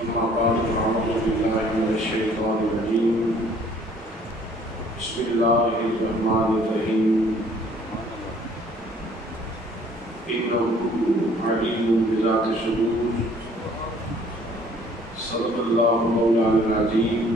أما بعد فأعوذ بالله من الشيطان الرجيم بسم الله الرحمن الرحيم إنه عليم بذات الصدور صدق الله مولانا العظيم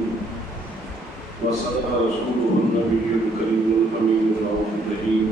وصدق رسوله النبي الكريم الأمين الرؤوف الرحيم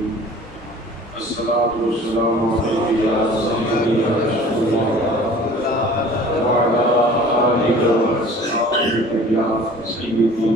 الصلاة والسلام عليك يا سيدي يا رسول الله وعلى آلك وأصحابك يا سيدي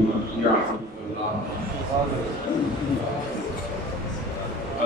يا حبيب الله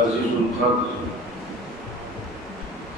عزیز القدر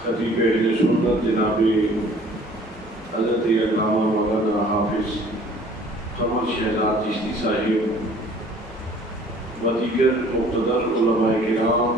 خطیب اہل سنت جناب حضرت علامہ مولانا حافظ قمر شہزاد چشتی صاحب و دیگر مقتدر علماء کرام،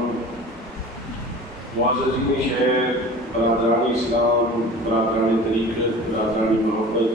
معززین شہر، برادران اسلام، برادران طریقت، برادران محبت،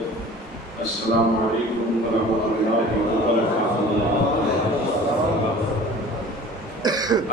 السلام علیکم ورحمۃ اللہ وبرکاتہ۔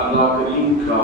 اللہ کریم کا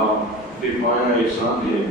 بے پایا احسان ہے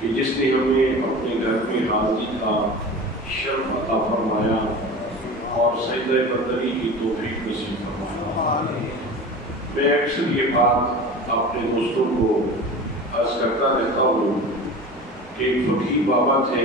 کہ جس نے ہمیں اپنے گھر میں حاضری کا شرف عطا فرمایا اور سجدہ بندگی کی توفیق نصیب فرمایا۔ میں اکثر یہ بات اپنے دوستوں کو عرض کرتا رہتا ہوں کہ ایک فقیہ بابا تھے،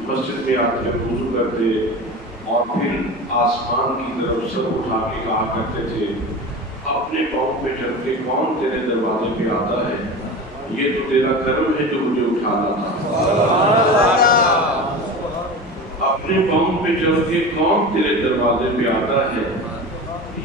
مسجد میں آ کر وضو کرتے اور پھر آسمان کی طرف سر اٹھا کے کہا کرتے تھے، اپنے پاؤں پہ چل کے کون تیرے دروازے پہ آتا ہے؟ یہ تو تیرا کرم ہے جو مجھے اٹھانا تھا۔ اپنے پاؤں پہ چل کے کون تیرے دروازے پہ آتا ہے؟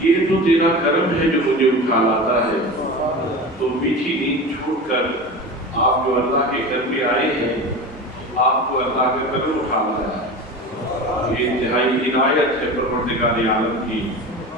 یہ تو تیرا کرم ہے جو مجھے اٹھا لاتا ہے۔ تو میٹھی نیند چھوڑ کر آپ جو اللہ کے گھر پہ آئے ہیں، آپ کو اللہ کا کرم اٹھا لایا ہے۔ یہ انتہائی عنایت ہے پروردگار عالم کی،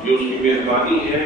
یہ اس کی مہربانی ہے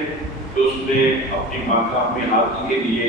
کہ اس نے اپنی ماقام میں حاضری کے لیے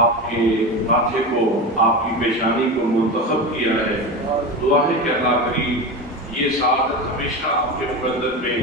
آپ کے ماتھے کو، آپ کی پیشانی کو منتخب کیا ہے۔ دعا ہے کہ اللہ کریم یہ سعادت ہمیشہ آپ کے مقدر میں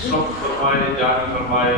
سب فرمائے، جاری فرمائے،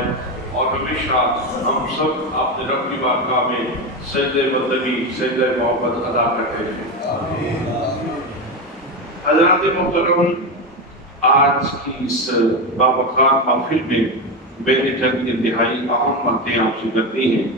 اور ہمیشہ ہم سب اپنے رب کی بارگاہ میں سجدہ بندگی، سجدہ محبت ادا کرتے ہیں۔ حضرات محترم، آج کی اس باوقار محفل میں میں نے چند انتہائی اہم باتیں آپ سے کرنی ہیں۔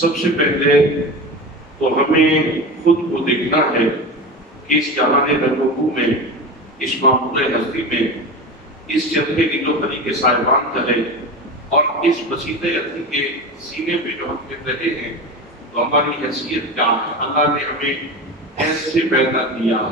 سب سے پہلے تو ہمیں خود کو دیکھنا ہے کہ اس جہان نبوت میں، اس معمول ہستی میں، اس جبہے دل و خری کے سائبان تلے اور اس مسیح عطی کے سینے پہ جو ہم گر رہے ہیں، تو ہماری حیثیت کیا ہے؟ اللہ نے ہمیں کیسے پیدا کیا ہے؟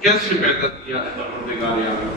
کیسے پیدا کیا ہے پروردگار عالم؟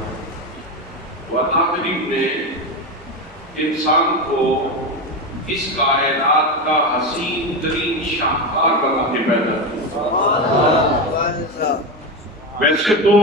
اللہ کریم نے انسان کو اس کائنات کا حسین ترین شاہکار بنا کے پیدا کیا۔ ویسے تو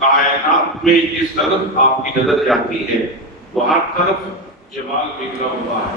کائنات میں جس طرف آپ کی نظر جاتی ہے وہ ہر طرف جمال بکھرا ہوا ہے،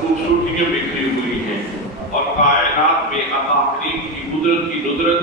خوبصورتیاں بکھری ہوئی ہیں، اور کائنات میں اللہ کریم کی قدرت کی ندرت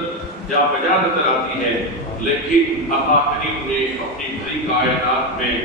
جا بجا نظر آتی ہے، لیکن اللہ کریم نے اپنی بھری کائنات میں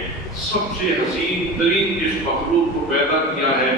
سب سے حسین ترین جس مخلوق کو پیدا کیا ہے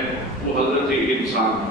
وہ حضرت انسان ہے۔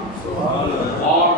اور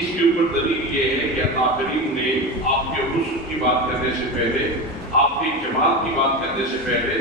اس کے اوپر دلیل یہ ہے کہ اللہ کریم نے آپ کے حسن کی بات کرنے سے پہلے، آپ کے جمال کی بات کرنے سے پہلے،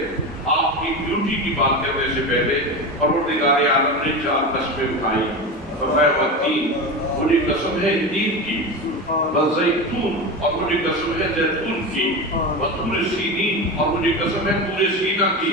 آپ کی بیوٹی کی بات کرنے سے پہلے پروردگار عالم نے 4 قسمیں اٹھائی۔ فرمایا والتین، مجھے قسم ہے تین کی، والزیتون، اور مجھے قسم ہے زیتون کی، وطور سینین، اور مجھے قسم ہے طور سینہ کی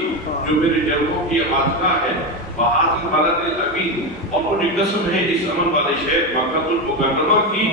جو میرے جلووں کی آذگاہ ہے، وہذا البلد الامین، اور مجھے قسم ہے اس امن والے شہر مکہ المکرمہ کی،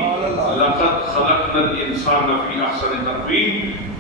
لقد خلقنا الانسان فی احسن تقویم،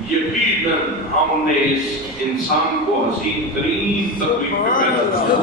یقیناً ہم نے اس انسان کو حسین ترین تقویم میں پیدا کیا۔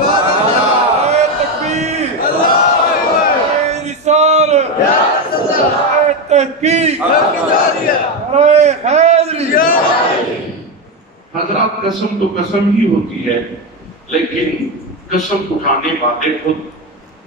تکبیر، اللہ رسالت، تحقیق، حیدری۔ حضرات، قسم تو قسم ہی ہوتی ہے، لیکن قسم اٹھانے والے خود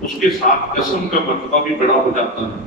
اس کے ساتھ قسم کا مرتبہ بھی بڑا ہو جاتا ہے۔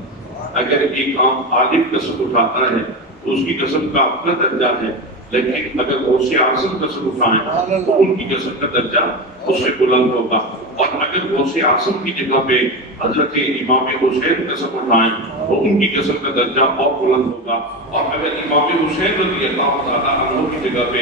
اگر ایک عام عالم قسم اٹھاتا ہے تو اس کی قسم کا اپنا درجہ ہے، لیکن اگر غوث اعظم قسم اٹھائیں تو ان کی قسم کا درجہ اس سے بلند ہوگا۔ اور اگر غوث اعظم کی جگہ پہ حضرت امام حسین قسم اٹھائیں تو ان کی قسم کا درجہ اور بلند ہوگا، اور اگر امام حسین رضی اللہ تعالیٰ عنہ کی جگہ پہ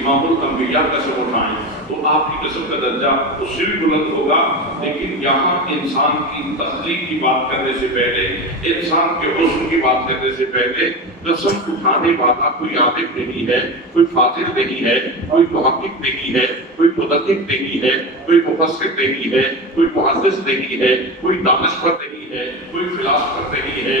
امام الانبیاء قسم اٹھائیں تو آپ کی قسم کا درجہ اس سے بھی بلند ہوگا۔ لیکن یہاں انسان کی تخلیق کی بات کرنے سے پہلے، انسان کے حسن کی بات کرنے سے پہلے قسم اٹھانے والا کوئی عالم نہیں ہے، کوئی فاضل نہیں ہے، کوئی محقق نہیں ہے، کوئی مدقق نہیں ہے، کوئی مفسر نہیں ہے، کوئی محدث نہیں ہے، کوئی دانشور نہیں ہے، کوئی فلاسفر نہیں ہے،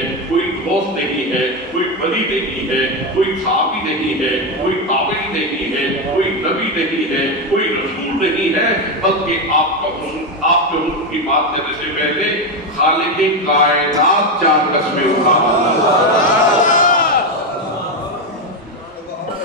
کوئی دوست نہیں ہے، کوئی ولی نہیں ہے، کوئی صحابی نہیں ہے، کوئی تابعی نہیں ہے، کوئی نبی نہیں ہے، کوئی رسول نہیں ہے، بلکہ آپ کا حسن، آپ کے حسن کی بات کرنے سے پہلے خالق کائنات چار قسمیں اٹھا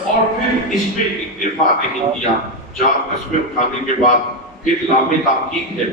اور پھر اس پہ اکتفا نہیں کیا۔ چار قسمیں اٹھانے کے بعد پھر لام تحقیق ہے،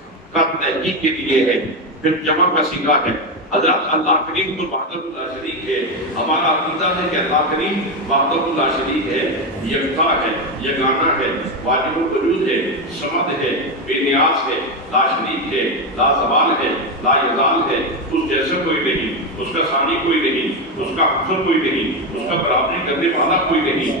کا تحقیق کے لیے ہے، پھر جمع کا صیغہ ہے۔ حضرت اللہ کریم تو وحدہ لا شریک ہے، ہمارا عقیدہ ہے کہ اللہ کریم وحدہ لا شریک ہے، یکتا ہے، یگانہ ہے، واجب الوجود ہے، صمد ہے، بے نیاز ہے، لا شریک ہے، لا زوال ہے، لا یزال ہے، اس جیسا کوئی نہیں، اس کا ثانی کوئی نہیں، اس کا ہمسر کوئی نہیں، اس کا برابری کرنے والا کوئی نہیں۔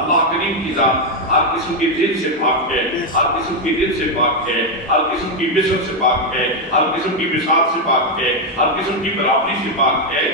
اللہ کریم کی ذات ہر قسم کی ضد سے پاک ہے، ہر قسم کی ضد سے پاک ہے، ہر قسم کی مثل سے پاک ہے، ہر قسم کی مثال سے پاک ہے، ہر قسم کی برابری سے پاک ہے۔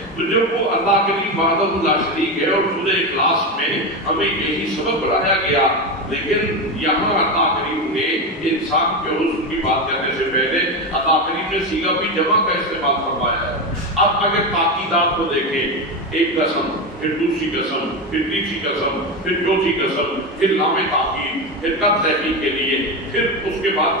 تو جب وہ اللہ کریم وحدہ لا شریک ہے، اور سورہ اخلاص میں ہمیں یہی سبق بتایا گیا، لیکن یہاں اللہ کریم نے انسان کے حسن کی بات کرنے سے پہلے اللہ کریم نے صیغہ بھی جمع کا استعمال فرمایا ہے۔ اب اگر تاکیدات کو دیکھیں، ایک قسم، پھر دوسری قسم، پھر تیسری قسم، پھر چوتھی قسم، پھر لام تاکید، پھر قد تحقیق کے لیے، پھر اس کے بعد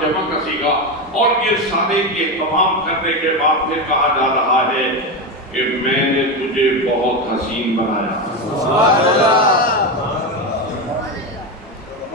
جمع کا صیغہ، اور یہ سارے کے تمام کرنے کے بعد پھر کہا جا رہا ہے کہ میں نے تجھے بہت حسین بنایا،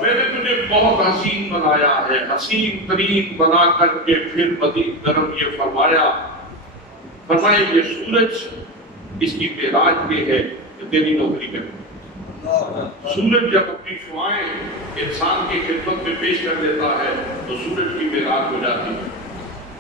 میں نے تجھے بہت حسین بنایا ہے۔ حسین ترین بنا کر کے پھر مزید گرم یہ فرمایا یہ سورج، اس کی معراج یہ ہے کہ تیری نوکری کرے۔ سورج جب اپنی شعائیں انسان کی خدمت میں پیش کر دیتا ہے تو سورج کی معراج ہو جاتی ہے۔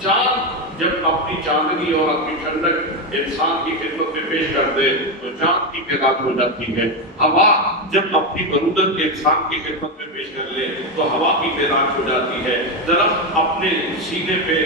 چاند جب اپنی چاندنی اور اپنی ٹھنڈک انسان کی خدمت میں پیش کر دے تو چاند کی معراج ہو جاتی ہے۔ ہوا جب اپنی برودت انسان کی خدمت میں پیش کر لے تو ہوا کی معراج ہو جاتی ہے۔ درخت اپنے سینے پہ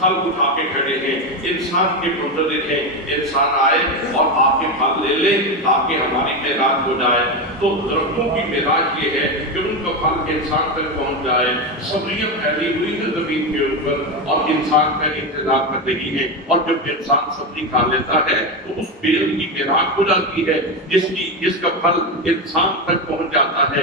پھل اٹھا کے کھڑے ہیں، انسان کے منتظر ہیں انسان آئے اور آپ کے پھل لے لے تاکہ ہماری معراج ہو جائے۔ تو درختوں کی معراج یہ ہے کہ ان کا پھل انسان تک پہنچ جائے۔ سبزیاں پھیلی ہوئی ہیں زمین کے اوپر اور انسان کا انتظار کر رہی ہے، اور جب انسان سبزی کھا لیتا ہے تو اس بیل کی معراج ہو جاتی ہے جس کا پھل انسان تک پہنچ جاتا ہے۔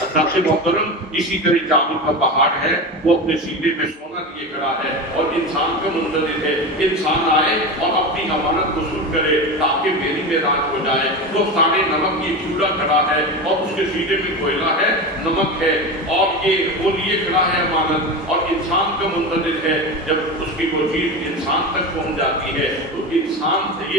اللہ سے محترم، اسی طرح چاول کا پہاڑ ہے، وہ اپنے سینے میں سونا لیے کھڑا ہے اور انسان کا منتظر ہے انسان آئے اور اپنی امانت کو سن کرے تاکہ میری معراج ہو جائے۔ تو سارے نمک یہ چولہا کھڑا ہے اور اس کے سینے میں کوئلہ ہے، نمک ہے، اور یہ وہ لیے کھڑا ہے امانت اور انسان کا منتظر ہے۔ جب اس کی وہ چیز انسان تک پہنچ جاتی ہے تو انسان سے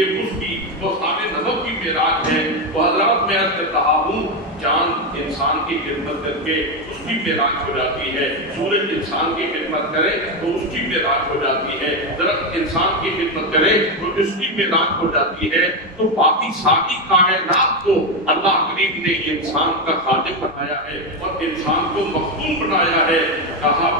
یہ اس کی وہ سارے نمک کی معراج ہے۔ تو حضرات میں عرض کرتا ہوں، چاند انسان کی خدمت کر کے اس کی معراج ہو جاتی ہے، سورج انسان کی خدمت کرے تو اس کی معراج ہو جاتی ہے، درخت انسان کی خدمت کرے تو اس کی معراج ہو جاتی ہے۔ تو باقی ساری کائنات کو اللہ کریم نے انسان کا خالق بنایا ہے اور انسان کو مخدوم بنایا ہے۔ کہا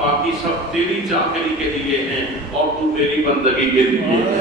باقی سب تیری چاکری کے لیے ہیں اور تو میری بندگی کے لیے ہے۔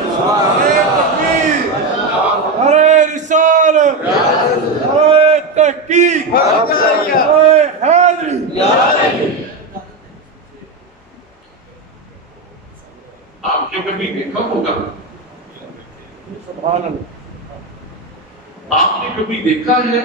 ارے رسالت، ارے تحقیق، ارے حیدری۔ آپ نے کبھی دیکھا ہوگا، سبحان اللہ، آپ نے کبھی دیکھا ہے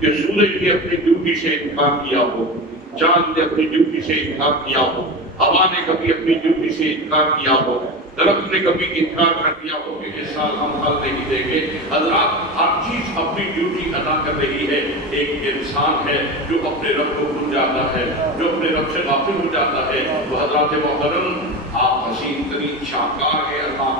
کہ سورج نے اپنی ڈیوٹی سے انکار کیا ہو، چاند نے اپنی ڈیوٹی سے انکار کیا ہو، ہوا نے کبھی اپنی ڈیوٹی سے انکار کیا ہو، درخت نے کبھی انکار کر دیا ہو کہ اس سال ہم پھل نہیں دیں گے؟ حضرات، ہر چیز اپنی ڈیوٹی ادا کر رہی ہے۔ ایک انسان ہے جو اپنے رب کو بھول جاتا ہے، جو اپنے رب سے غافل ہو جاتا ہے۔ تو حضرات محترم، آپ حسین ترین شاہکار ہیں اللہ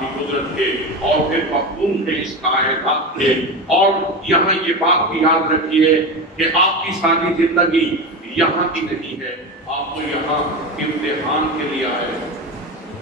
کی قدرت کے، اور پھر مخدوم ہے اس کائنات کے۔ اور یہاں یہ بات بھی یاد رکھیے کہ آپ کی ساری زندگی یہاں کی نہیں ہے، آپ تو یہاں امتحان کے لیے آئے ہیں۔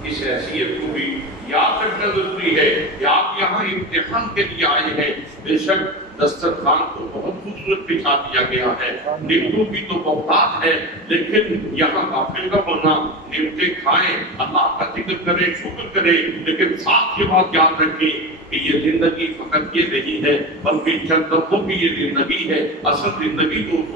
اس حیثیت کو بھی یاد رکھنا ضروری ہے کہ آپ یہاں امتحان کے لیے آئے ہیں۔ بے شک دسترخوان کو بہت خوبصورت بچھا دیا گیا ہے، نعمتوں کی تو بہتات ہے، لیکن یہاں غافل نہ ہونا، نعمتیں کھائیں، اللہ کا ذکر کریں، شکر کریں، لیکن ساتھ یہ بات یاد رکھیں کہ یہ زندگی فقط یہ نہیں ہے بلکہ چند لمحوں کی یہ زندگی ہے۔ اصل زندگی تو اس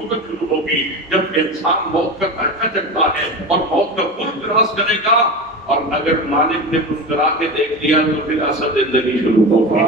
وقت شروع ہوگی جب انسان موت کا دھکا چکتا ہے اور موت کا پل کراس کرے گا، اور اگر مالک نے مسکرا کے دیکھ لیا تو پھر اصل زندگی شروع ہوگی۔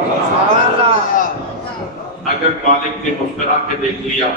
اگر مالک نے مسکرا کے دیکھ لیا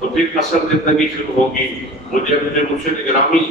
تو پھر اصل زندگی شروع ہوگی۔ مجھے اپنے مرشد گرامی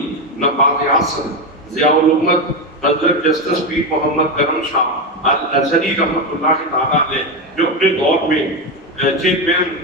نبات اعظم ضیاء الامت حضرت جسٹس پیر محمد کرم شاہ الازہری رحمۃ اللہ تعالیٰ نے، جو اپنے دور میں چیئرمین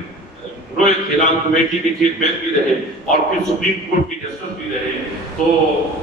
رویل ہلال کمیٹی کے چیئرمین بھی رہے اور پھر سپریم کورٹ کی جسٹس بھی رہے، تو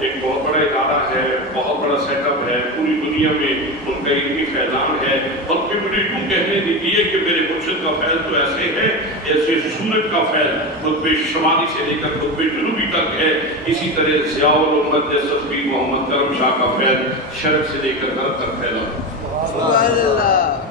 ایک بہت بڑا ادارہ ہے، بہت بڑا سیٹ اپ ہے، پوری دنیا میں ان کا علمی فیضان ہے۔ اور پھر مجھے یوں کہنے دیجیے کہ میرے مرشد کا فیض تو ایسے ہے جیسے سورج کا فیض قطب شمالی سے لے کر قطب جنوبی تک ہے، اسی طرح ضیاء الامت جسٹس پیر محمد کرم شاہ کا فیض شرق سے لے کر غرب تک پھیلا۔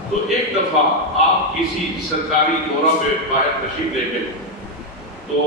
تو ایک دفعہ آپ کسی سرکاری دورہ پہ باہر تشریف لے گئے تو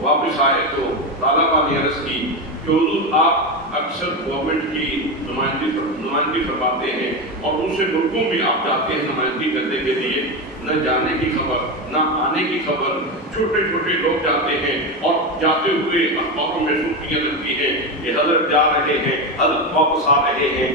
واپس آئے تو طالبہ نے عرض کی کہ حضور آپ اکثر گورنمنٹ کی نمائندگی فرماتے ہیں اور دوسرے ملکوں میں آپ جاتے ہیں نمائندگی کرنے کے لیے، نہ جانے کی خبر نہ آنے کی خبر، چھوٹے چھوٹے لوگ جاتے ہیں اور جاتے ہوئے اخباروں میں سرخیاں لگتی ہیں کہ حضرت جا رہے ہیں، حضرت واپس آ رہے ہیں۔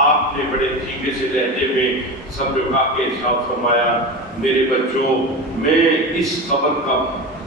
آپ نے بڑے دھیمے سے لہجے میں سب لوگوں کے ارشاد فرمایا، میرے بچوں میں اس خبر کا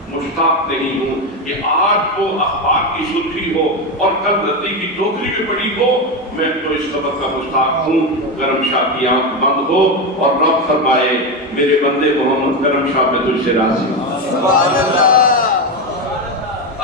مشتاق نہیں ہوں کہ آج کو اخبار کی سرخی ہو اور کل ردی کی ٹوکری میں پڑی ہو، میں تو اس خبر کا مشتاق ہوں کرم شاہ کی آنکھ بند ہو اور رب فرمائے میرے بندے محمد کرم شاہ میں تجھ سے راضی ہوں۔ سبحان اللہ۔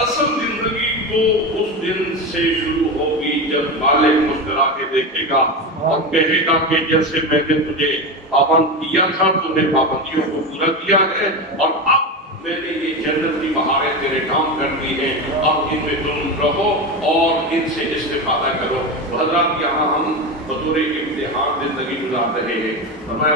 اصل زندگی تو اس دن سے شروع ہوگی جب مالک مسکرا کے دیکھے گا اور کہے گا کہ جیسے میں نے تجھے پابند کیا تھا تو نے پابندیوں کو پورا کیا ہے اور اب میں نے یہ جنت کی بہاریں تیرے کام کر دی ہیں، اب ان میں تم رہو اور ان سے استفادہ کرو۔ حضرات یہاں ہم بطور امتحان زندگی گزار رہے ہیں۔ فرمایا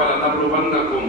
وَلَنَبْلُوَنَّكُمْ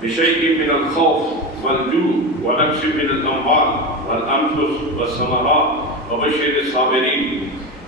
بِشَيْءٍ مِّنَ الْخَوْفِ وَالْجُوعِ وَنَقْصٍ مِّنَ الْأَمْوَالِ وَالْأَنفُسِ وَالثَّمَرَاتِ وَبَشِّرِ الصَّابِرِينَ،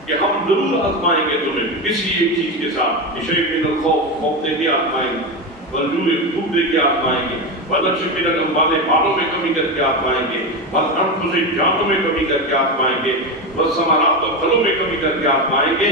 کہ ہم ضرور آزمائیں گے تمہیں کسی ایک چیز کے ساتھ، بِشَيْءٍ مِّنَ الْخَوْفِ خوف دے کے آزمائیں گے، والجوع بھوک دے کے آزمائیں گے، وَنَقْصٍ مِّنَ الْأَمْوَالِ مالوں میں کمی کر کے آزمائیں گے، وَالْأَنفُسِ جانوں میں کمی کر کے آزمائیں گے، وَالثَّمَرَاتِ پھلوں میں کمی کر کے آزمائیں گے۔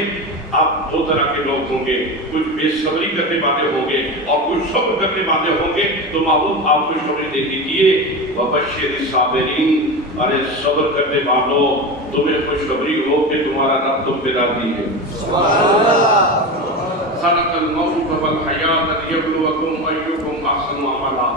آپ دو طرح کے لوگ ہوں گے، کچھ بے صبری کرنے والے ہوں گے اور کچھ صبر کرنے والے ہوں گے، تو معبود آپ کو خوشخبری دے دیجیے وَبَشِّرِ الصَّابِرِينَ، ارے صبر کرنے والوں تمہیں خوشخبری ہو کہ تمہارا رب تم پہ راضی ہے۔ سبحان اللہ۔ خلق الموت والحیات لیبلوکم ایکم احسن عملا،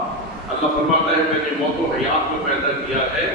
اللہ فرماتا ہے میں نے موت و حیات کو پیدا کیا ہے،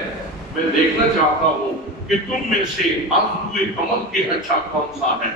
میں دیکھنا چاہتا ہوں کہ تم میں سے عزم عمل کے اچھا کون سا ہے۔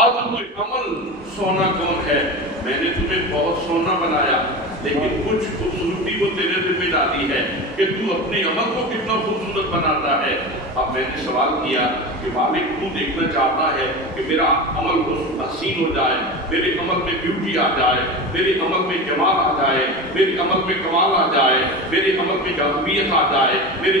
عزم عمل سونا کون ہے؟ میں نے تمہیں بہت سونا بنایا لیکن کچھ خوبصورتی کو تیرے ذمہ ڈالی ہے کہ تو اپنے عمل کو کتنا خوبصورت بناتا ہے۔ اب میں نے سوال کیا کہ مالک تو دیکھنا چاہتا ہے کہ میرا عمل حسین ہو جائے، میرے عمل میں بیوٹی آ جائے، میرے عمل میں جمال آ جائے، میرے عمل میں کمال آ جائے، میرے عمل میں جاذبیت آ جائے، میرے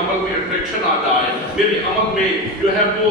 عمل میں اٹریکشن آ جائے، میرے عمل میں جو ہے وہ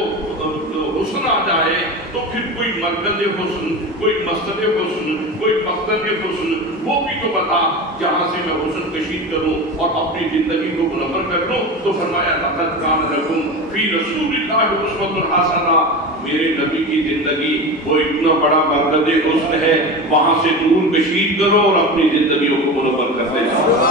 حسن آ جائے، تو پھر کوئی مرکز حسن، کوئی مسند حسن، کوئی مقصد حسن، وہ بھی تو بتا جہاں سے میں حسن کشید کروں اور اپنی زندگی کو منور کر لوں۔ تو فرمایا لقد کان لکم فی رسول اللہ اسوۃ حسنہ، میرے نبی کی زندگی وہ اتنا بڑا مرکز حسن ہے، وہاں سے نور کشید کرو اور اپنی زندگیوں کو منور کرتے جاؤ۔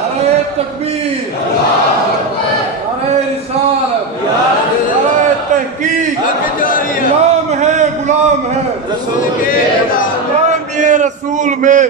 نعرہ تکبیر، نعرہ رسالت، نعرہ تحقیق، غلام ہے غلام ہے رسول کے غلام، یہ رسول میں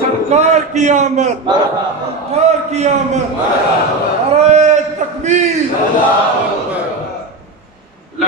سرکار کی آمد، سرکار کی آمد، نعرہ تکبیر۔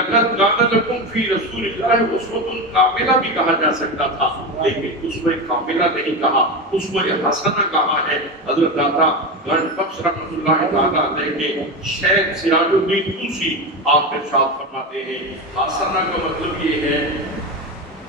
لَقَدْ كَانَ لَكُمْ فِي رَسُولِ اللَّهِ أُسْوَةٌ کاملہ بھی کہا جا سکتا تھا، لیکن اسوہ کاملہ نہیں کہا، اسوہ حسنہ کہا ہے۔ حضرت داتا گنج بخش رحمۃ اللہ تعالیٰ علیہ کے شیخ سراج الدین طوسی آپ ارشاد فرماتے ہیں حسنہ کا مطلب یہ ہے،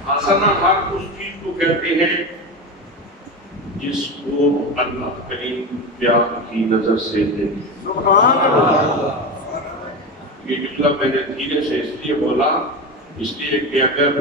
حسنہ ہر اس چیز کو کہتے ہیں جس کو اللہ کریم پیار کی نظر سے دیکھے۔ سبحان اللہ۔ یہ جملہ میں نے دھیرے سے اس لیے بولا، اس لیے کہ اگر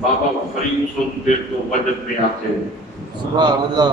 بابا فرید سنتے تو وجد میں آتے، سبحان اللہ،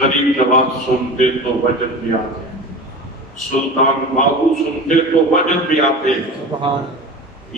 غریب نواز سنتے تو وجد میں آتے، سلطان بابو سنتے تو وجد میں آتے۔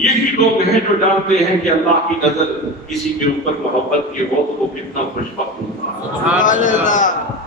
یہی لوگ ہیں جو جانتے ہیں کہ اللہ کی نظر کسی کے اوپر محبت کی ہو تو وہ کتنا خوشبخت ہوتا ہے۔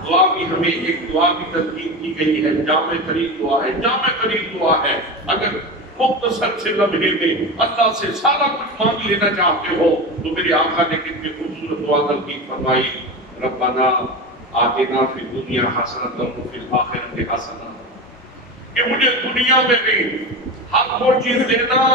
دعا بھی ہمیں ایک دعا کی تلقین کی گئی ہے، جامع ترین دعا ہے، جامع ترین دعا ہے۔ اگر مختصر سے لمحے میں اللہ سے سارا کچھ مانگ لینا چاہتے ہو تو میرے آقا نے کتنی خوبصورت دعا تلقین فرمائی، ربنا آتنا فی الدنیا حسنۃ وفی الآخرۃ حسنۃ، کہ مجھے دنیا میں بھی ہر وہ چیز دینا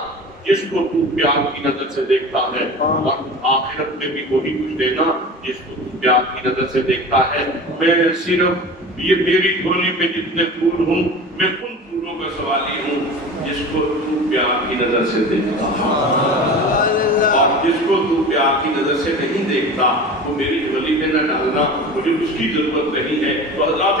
جس کو تو پیار کی نظر سے دیکھتا ہے، اور آخرت میں بھی وہی کچھ دینا جس کو تو پیار کی نظر سے دیکھتا ہے۔ میں صرف یہ میری جھولی میں جتنے پھول ہوں میں ان پھولوں کا سوالی ہوں جس کو تو پیار کی نظر سے دیکھتا ہے، اور جس کو تو پیار کی نظر سے نہیں دیکھتا وہ میری جھولی میں نہ ڈالنا، مجھے اس کی ضرورت نہیں ہے۔ تو حضرات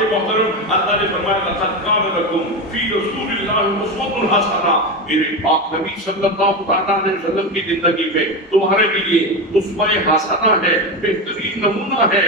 محترم، اللہ نے فرمایا لَقَدْ كَانَ لَكُمْ فِي رَسُولِ اللَّهِ أُسْوَةٌ حَسَنَةٌ، میرے پاک نبی صلی اللہ علیہ وسلم کی زندگی میں تمہارے لیے اسوہ حسنہ ہے، بہترین نمونہ ہے۔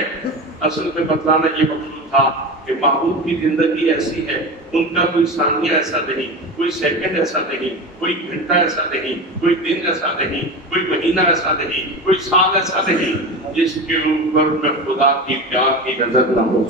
اصل میں بتلانا یہ مقصود تھا کہ محبوب کی زندگی ایسی ہے، ان کا کوئی ثانیہ ایسا نہیں، کوئی سیکنڈ ایسا نہیں، کوئی گھنٹہ ایسا نہیں، کوئی دن ایسا نہیں، کوئی مہینہ ایسا نہیں، کوئی سال ایسا نہیں جس کے اوپر میں خدا کی پیار کی نظر نہ ہو۔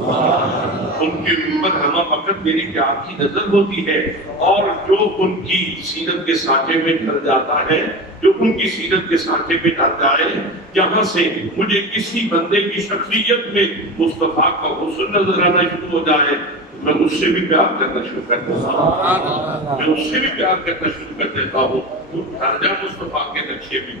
ان کے اوپر ہمہ وقت میری پیار کی نظر ہوتی ہے، اور جو ان کی سیرت کے سانچے میں ڈھل جاتا ہے، جو ان کی سیرت کے سانچے میں ڈھل جائے، جہاں سے مجھے کسی بندے کی شخصیت میں مصطفیٰ کا حسن نظر آنا شروع ہو جائے، میں اس سے بھی پیار کرنا شروع کر دیتا ہوں، میں اس سے بھی پیار کرنا شروع کر دیتا ہوں۔ تو ڈھل جا مصطفیٰ کے نقشے میں،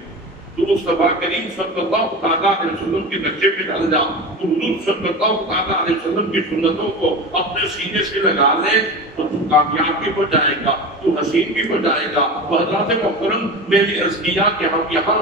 تو مصطفیٰ کریم صلی اللہ علیہ وسلم کے نقشے میں ڈل جا، تو حضور صلی اللہ علیہ وسلم کی سنتوں کو اپنے سینے سے لگا لے تو تو کامیاب بھی ہو جائے گا، تو حسین بھی ہو جائے گا۔ تو حضرات محترم، میں نے عرض کیا کہ ہم یہاں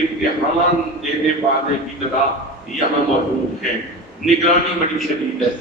امتحان دینے والے کی طرح یہاں موجود ہیں۔ نگرانی بڑی شدید ہے،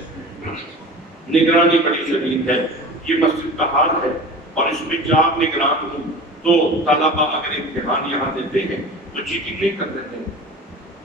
نگرانی بڑی شدید ہے۔ یہ مسجد کا حال ہے، اور اس میں 4 نگران ہوں، تو طلبہ اگر امتحان یہاں دیتے ہیں تو چیٹنگ نہیں کر دیتے ہیں،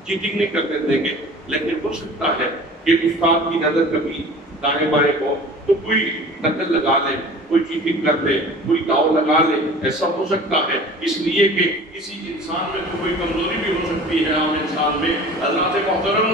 چیٹنگ نہیں کر دیتے ہیں، لیکن ہو سکتا ہے کہ استاد کی نظر کبھی دائیں بائیں ہو تو کوئی نقل لگا لے، کوئی چیٹنگ کر لے، کوئی داؤ لگا لے، ایسا ہو سکتا ہے۔ اس لیے کہ کسی انسان میں تو کوئی کمزوری بھی ہو سکتی ہے، عام انسان میں۔ حضرات محترم،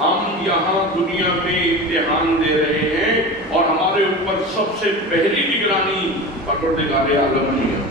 ہم یہاں دنیا میں امتحان دے رہے ہیں، اور ہمارے اوپر سب سے پہلی نگرانی پروردگار عالم کی ہے۔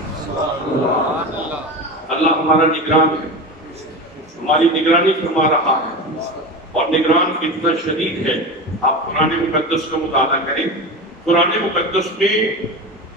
اللہ ہمارا نگران ہے، ہماری نگرانی فرما رہا ہے، اور نگران اتنا شدید ہے۔ آپ قرآن مقدس کا مطالعہ کریں، قرآن مقدس میں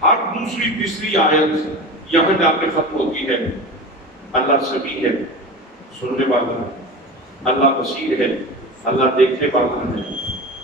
ہر دوسری تیسری آیت یہاں جا کے ختم ہوتی ہے اللہ سمیع ہے، سننے والا ہے، اللہ بصیر ہے، اللہ دیکھنے والا ہے،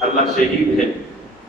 اللہ شہید ہے،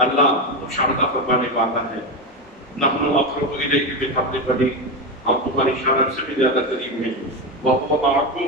اللہ مشاہدہ فرمانے والا ہے۔ نحن اقرب الیک من حبل الورید، ہم تمہاری شان سے بھی زیادہ قریب ہیں۔ وَهُوَ مَعَكُمْ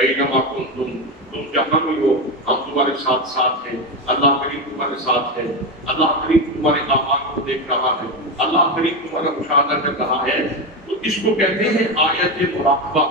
أَيْنَمَا كُنتُمْ، تم جہاں بھی ہو ہم تمہارے ساتھ ساتھ ہیں۔ اللہ کریم تمہارے ساتھ ہے، اللہ کریم تمہارے اعمال کو دیکھ رہا ہے، اللہ کریم تمہارا مشاہدہ کر رہا ہے۔ تو اس کو کہتے ہیں آیت مراقبہ،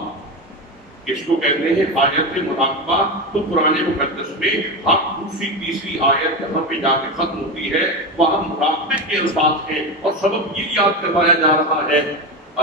اس کو کہتے ہیں آیت مراقبہ۔ تو قرآن مقدس میں ہر دوسری تیسری آیت جہاں پہ جا کے ختم ہوتی ہے وہاں مراقبے کے الفاظ ہیں، اور سبب یہ یاد کروایا جا رہا ہے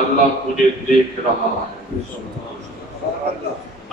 اللہ تجھے دیکھ رہا ہے،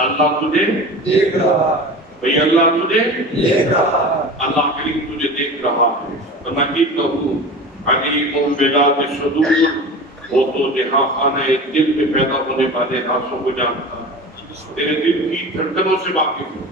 اللہ تجھے دیکھ رہا ہے، بھئی اللہ تجھے دیکھ رہا ہے، اللہ کریم تجھے دیکھ رہا ہے۔ فَنَجِدْنَهُ عَلِيمٌ بِذَاتِ الصُّدُورِ، وہ تو جہاں خانہ دل میں پیدا ہونے والے رازوں کو جانتا ہے، تیرے دل کی دھڑکنوں سے واقف ہے،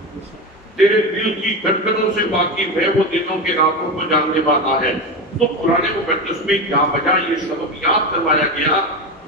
تیرے دل کی دھڑکنوں سے واقف ہے، وہ دلوں کے رازوں کو جاننے والا ہے۔ تو قرآن مقدس میں کیا وجہ یہ سبب یاد کروایا گیا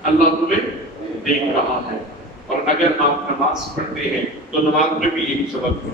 اللہ تمہیں دیکھ رہا ہے۔ اور اگر آپ نماز پڑھتے ہیں تو نماز میں بھی یہی سبق ہے،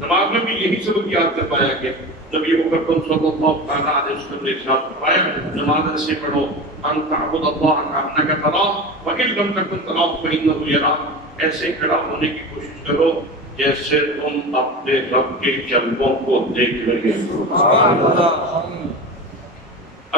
نماز میں بھی یہی سبق یاد کروایا گیا۔ نبی مکرم صلی اللہ علیہ وسلم نے ارشاد فرمایا نماز ایسے پڑھو ان تعبد اللہ کانک تراہ وان لم تکن تراہ فانہ یراک، ایسے کھڑا ہونے کی کوشش کرو جیسے تم اپنے رب کے جلووں کو دیکھ رہے ہو۔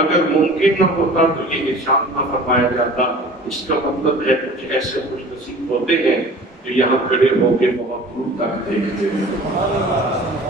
اگر ممکن نہ ہوتا تو یہ ارشاد نہ فرمایا جاتا۔ اس کا مطلب ہے کچھ ایسے خوش نصیب ہوتے ہیں جو یہاں کھڑے ہو کے بہت دور تک دیکھتے ہیں،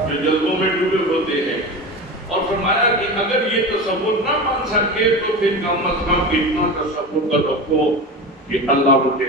جو جلووں میں ڈوبے ہوتے ہیں۔ اور فرمایا کہ اگر یہ تصور نہ مان سکے تو پھر کم از کم اتنا تصور کر رکھو کہ اللہ مجھے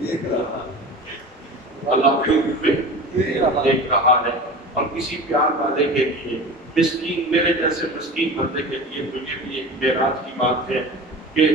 دیکھ رہا ہے، اللہ کے روپ میں دیکھ رہا ہے۔ اور کسی پیار والے کے لیے، مسکین میرے جیسے مسکین بندے کے لیے مجھے بھی ایک معراج کی بات ہے کہ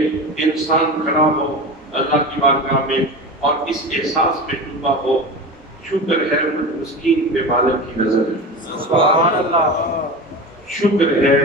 انسان کھڑا ہو اللہ کی بارگاہ میں اور اس احساس میں ڈوبا ہو شکر ہے مجھ مسکین پہ مالک کی نظر ہے، سبحان اللہ، شکر ہے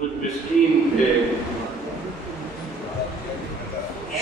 مجھ مسکین پہ،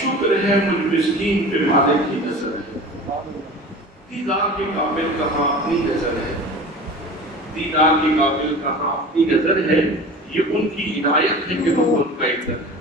شکر ہے مجھ مسکین پہ مالک کی نظر ہے۔ دیدار کے قابل کہاں اپنی نظر ہے، دیدار کے قابل کہاں اپنی نظر ہے، یہ ان کی عنایت ہے کہ وہ ان کا ادھر ہے،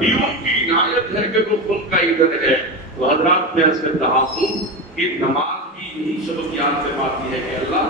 یہ ان کی عنایت ہے کہ وہ ان کا ادھر ہے۔ تو حضرات میں اس سے کہا ہوں کہ نماز بھی یہی سبق یاد کرواتی ہے کہ اللہ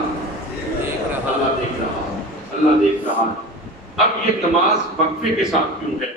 دیکھ رہا ہے، اللہ دیکھ رہا ہے۔ اب یہ نماز وقفے کے ساتھ کیوں ہے؟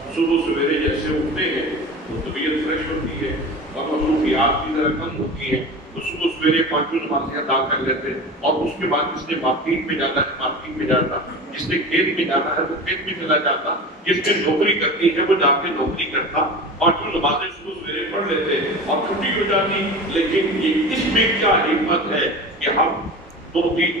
صبح سویرے جیسے اٹھتے ہیں تو طبیعت فریش ہوتی ہے اور مصروفیات کی طرح کم ہوتی ہیں، تو صبح سویرے پانچوں نمازیں ادا کر لیتے ہیں اور اس کے بعد جس نے مارکیٹ میں جانا ہے مارکیٹ میں جاتا، جس نے کھیت میں جانا ہے تو کھیت میں چلا جاتا، جس نے نوکری کرنی ہے وہ جا کے نوکری کرتا، اور جو نمازیں صبح سویرے پڑھ لیتے اور چھٹی ہو جاتی۔ لیکن یہ اس میں کیا حکمت ہے کہ ہم 2-3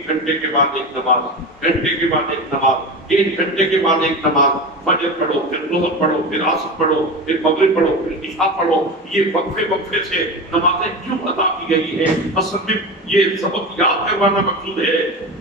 گھنٹے کے بعد ایک نماز، گھنٹے کے بعد ایک نماز، 1 گھنٹے کے بعد ایک نماز، فجر پڑھو پھر ظہر پڑھو پھر عصر پڑھو پھر مغرب پڑھو پھر عشاء پڑھو، یہ وقفے سے نمازیں کیوں عطا کی گئی ہیں؟ اصل میں یہ سبق یاد کروانا مقصود ہے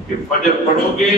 کہ فجر پڑھو گے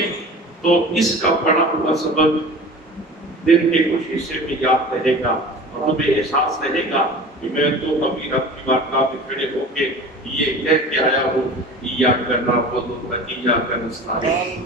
تو اس کا پڑھا ہوا سبق دن کے کچھ حصے میں یاد رہے گا اور تمہیں احساس رہے گا کہ میں تو ابھی رب کی بارگاہ میں کھڑے ہو کے یہ کہہ کے آیا ہوں ایاک نعبد و ایاک نستعین،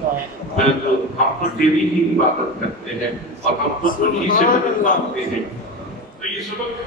میں تو ہم تو تیری ہی عبادت کرتے ہیں اور ہم تو تجھی سے مدد مانگتے ہیں۔ تو یہ سبق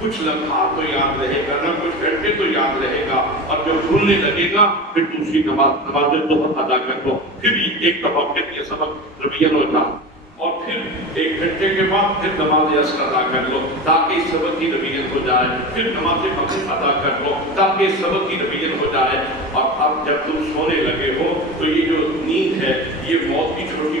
کچھ لمحات تو یاد رہے گا نہ کچھ گھنٹے تو یاد رہے گا، اور جب بھولنے لگے گا پھر دوسری نماز ظہر ادا کر لو، پھر ایک دفعہ پھر یہ سبق ریویژن ہو جائے اور پھر 1 گھنٹے کے بعد پھر نماز عصر ادا کر لو تاکہ اس سبق کی ریویژن ہو جائے، پھر نماز مغرب ادا کر لو تاکہ اس سبق کی ریویژن ہو جائے۔ اور اب جب تم سونے لگے ہو تو یہ جو نیند ہے یہ موت کی چھوٹی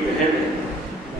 بہن ہے،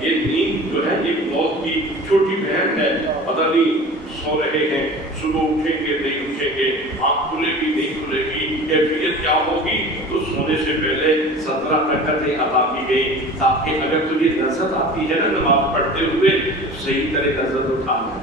یہ نیند جو ہے یہ موت کی چھوٹی بہن ہے۔ پتہ نہیں سو رہے ہیں، صبح اٹھیں گے نہیں اٹھیں گے، آنکھ کھلے گی نہیں کھلے گی، کیفیت کیا ہوگی؟ تو سونے سے پہلے 17 رکعتیں ادا کی گئی تاکہ اگر تجھے لذت آتی ہے نا نماز پڑھتے ہوئے صحیح طرح لذت اٹھا لے،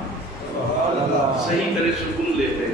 صحیح طرح سکون لے لے،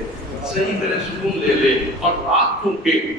صحیح طرح سکون لے لے۔ اور رات کیونکہ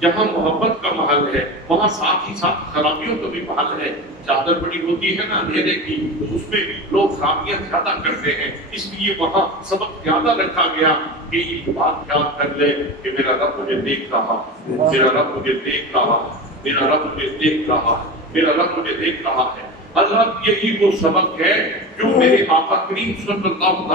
جہاں محبت کا محل ہے وہاں ساتھ ہی ساتھ خرابیوں کا بھی محل ہے، چادر بڑی ہوتی ہے نا اندھیرے کی تو اس میں لوگ خرابیاں زیادہ کرتے ہیں، اس لیے وہاں سبق زیادہ رکھا گیا کہ یہ بات یاد کر لے کہ میرا رب مجھے دیکھ رہا، میرا رب مجھے دیکھ رہا، میرا رب مجھے دیکھ رہا، میرا رب مجھے دیکھ رہا ہے۔ حضرت یہی وہ سبق ہے جو میرے آقا کریم صلی اللہ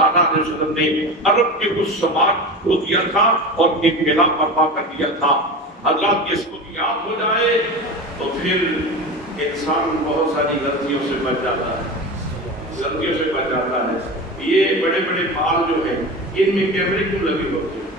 علیہ وسلم نے عرب کے اس سماج کو دیا تھا اور انقلاب برپا کر دیا تھا۔ حضرات یہ سبق یاد ہو جائے تو پھر انسان بہت ساری غلطیوں سے بچ جاتا ہے، غلطیوں سے بچ جاتا ہے۔ یہ بڑے بڑے مال جو ہیں ان میں کیمرے کیوں لگے ہوتے ہیں؟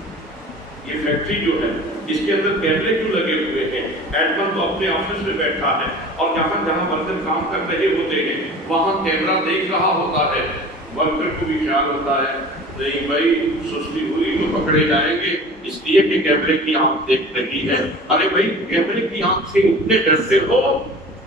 یہ فیکٹری جو ہے اس کے اندر کیمرے کیوں لگے ہوئے ہیں؟ ایڈمن تو اپنے آفس میں بیٹھا ہے اور جہاں جہاں ورکر کام کر رہے ہوتے ہیں وہاں کیمرہ دیکھ رہا ہوتا ہے، ورکر کو بھی خیال ہوتا ہے نہیں بھائی سستی ہوئی تو پکڑے جائیں گے اس لیے کہ کیمرے کی آنکھ دیکھ رہی ہے۔ ارے بھائی کیمرے کی آنکھ سے اتنے ڈرتے ہو،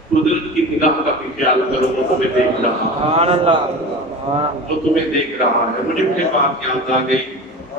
قدرت کی نگاہ کا بھی خیال کرو، وہ تمہیں دیکھ رہا ہے، وہ تمہیں دیکھ رہا ہے۔ مجھے پھر بات یاد آ گئی،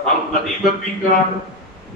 ہم ادیب ابی کا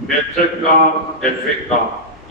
میٹرک کا ایف اے کا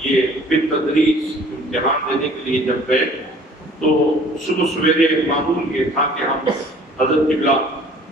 یہ بالتدریج امتحان دینے کے لیے جب گئے تو صبح سویرے معمول یہ تھا کہ ہم حضرت قبلہ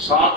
7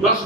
10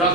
10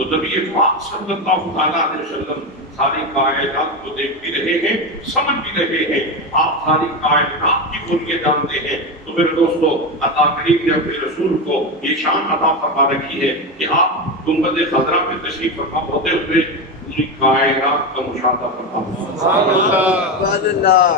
تو نبی پاک صلی اللہ علیہ وسلم ساری کائنات کو دیکھ بھی رہے ہیں، سمجھ بھی رہے ہیں، آپ ساری کائنات کی بنیاں جانتے ہیں۔ تو میرے دوستو، اللہ کریم نے اپنے رسول کو یہ شان عطا فرما رکھی ہے کہ آپ گنبد خضرا میں تشریف فرما ہوتے ہوئے پوری کائنات کا مشاہدہ فرما۔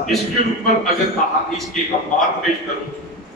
اس کے اوپر اگر احادیث کے اخبار پیش کروں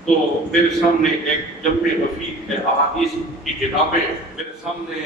تو میرے سامنے ایک جمع وفید ہے، احادیث کی کتابیں میرے سامنے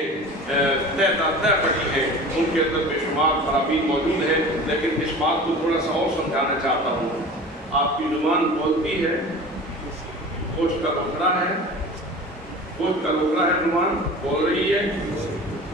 طے پڑی ہیں، ان کے اندر بے شمار خرابین موجود ہے، لیکن اس بات کو تھوڑا سا اور سمجھانا چاہتا ہوں۔ آپ کی زبان بولتی ہے، گوشت کا لوکڑا ہے، گوشت کا لوکڑا ہے، زبان بول رہی ہے،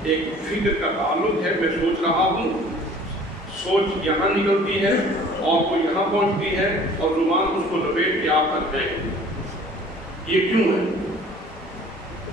ایک فکر کا تعلق ہے، میں سوچ رہا ہوں، سوچ یہاں نکلتی ہے اور وہ یہاں پہنچتی ہے اور زبان اس کو لپیٹ کے آپ تک ہے۔ یہ کیوں ہے؟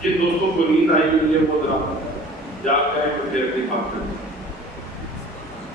جن دوستوں کو نیند آئی ہوئی ہے وہ ذرا جاگ گئے تو دیر نہیں بات کرتے۔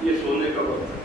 یہ سونے کا وقت ہے،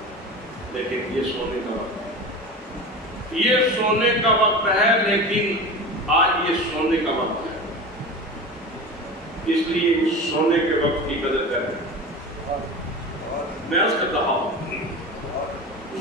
لیکن یہ سونے کا وقت ہے، یہ سونے کا وقت ہے، لیکن آج یہ سونے کا وقت ہے، اس لیے سونے کے وقت کی قدر کریں۔ میں عرض کرتا ہوں،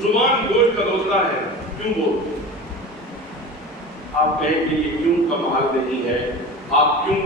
زبان گوشت کا لوکڑا ہے، کیوں بولتے ہیں؟ آپ کہیں کہ یہ کیوں کا محل نہیں ہے، آپ کیوں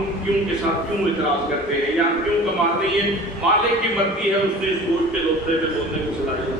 کے ساتھ کیوں اعتراض کرتے ہیں، یا کیوں کا محل نہیں ہے؟ مالک کی مرضی ہے، اس نے اس گوشت کے لوکڑے پہ بولنے کی صلاحیت۔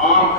آنکھ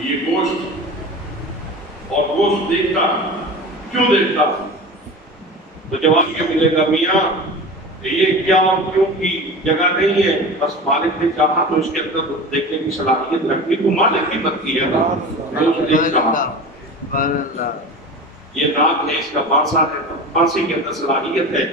یہ گوشت اور گوشت دیکھتا ہے، کیوں دیکھتا ہے؟ تو جواب یہ ملے گا، میاں یہ کیا اور کیوں کی جگہ نہیں ہے، بس مالک نے چاہا تو اس کے اندر دیکھنے کی صلاحیت رکھنی، تو مالک کی مرضی ہے نا، یہ ناک ہے، اس کا پانسا ہے، پانسے کے اندر صلاحیت ہے،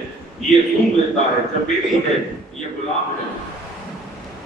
یہ سونگ لیتا ہے، چپیری ہے، یہ غلام ہے،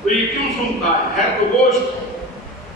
تو یہ کیوں سونگتا ہے تو گوشت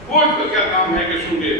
کا کیا کام ہے کہ سونگے؟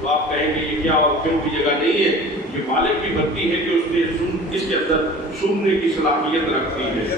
تو آپ کہیں گے یہ کیا اور کیوں کی جگہ نہیں ہے، یہ مالک کی مرضی ہے کہ اس نے اس کے اندر سونگنے کی صلاحیت رکھتی ہے،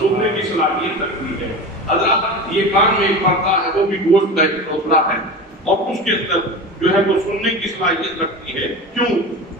سونگنے کی صلاحیت رکھتی ہے۔ حضرات یہ کان میں ایک پردہ ہے، وہ بھی گوشت کا ایک ٹوکرا ہے، اور اس کے اندر جو ہے وہ سننے کی صلاحیت رکھتی ہے، کیوں؟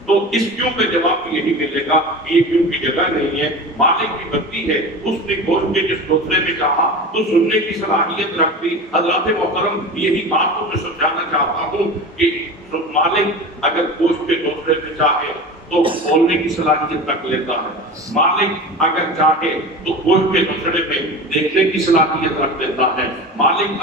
تو اس کیوں کا جواب یہی ملے گا کہ یہ کیوں کی جگہ نہیں ہے، مالک کی مرضی ہے، اس نے گوشت کے جس ٹوکرے میں چاہا تو سننے کی صلاحیت رکھتی۔ حضرات محترم یہی بات کو میں سمجھانا چاہتا ہوں کہ مالک اگر گوشت کے ٹوکرے میں چاہے تو بولنے کی صلاحیت رکھ لیتا ہے، مالک اگر چاہے تو گوشت کے ٹوکرے میں دیکھنے کی صلاحیت رکھ دیتا ہے، مالک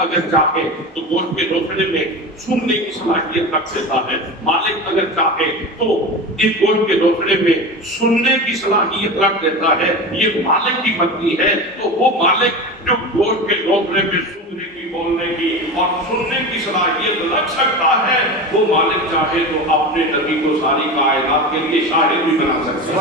اگر چاہے تو گوشت کے ٹوکرے میں سننے کی صلاحیت رکھ دیتا ہے، مالک اگر چاہے تو اس گوشت کے ٹوکرے میں سننے کی صلاحیت رکھ دیتا ہے۔ یہ مالک کی مرضی ہے، تو وہ مالک جو گوشت کے ٹوکرے میں سننے کی، بولنے کی اور سننے کی صلاحیت رکھ سکتا ہے، وہ مالک چاہے تو اپنے نبی کو ساری کائنات کے لیے شاہد بھی بنا سکتے ہیں۔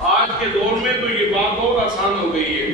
آج کے دور میں تو یہ بات اور آسان ہو گئی ہے۔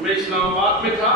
میں اسلام آباد میں تھا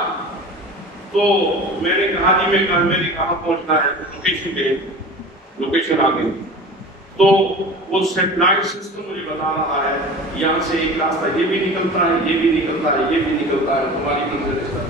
تو میں نے کہا جی میرے کہاں پہنچنا ہے، لوکیشن آ گئی، تو وہ سیٹلائٹ سسٹم مجھے بتا رہا ہے یہاں سے ایک راستہ یہ بھی نکلتا ہے، یہ بھی نکلتا ہے، یہ بھی نکلتا ہے، ہماری منزل اس طرح۔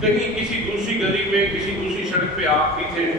کہیں کسی دوسری گلی میں، کسی دوسری سڑک پہ آپ بھی تھے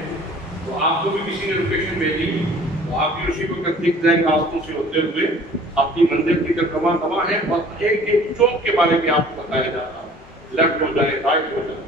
تو آپ کو بھی کسی نے لوکیشن بھیجی، تو آپ بھی اسی وقت دکھ جائیں راستوں سے ہوتے ہوئے اپنی منزل کی طرف رواں ہے، اور ایک ایک چوک کے بارے میں آپ کو بتایا جاتا ہے، لیفٹ ہو جائے، رائٹ ہو جائے،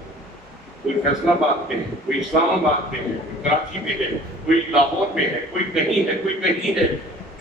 کوئی فیصلہ آباد میں ہے، کوئی اسلام آباد میں ہے، کوئی کراچی میں ہے، کوئی لاہور میں ہے، کوئی کہیں ہے، کوئی کہیں ہے۔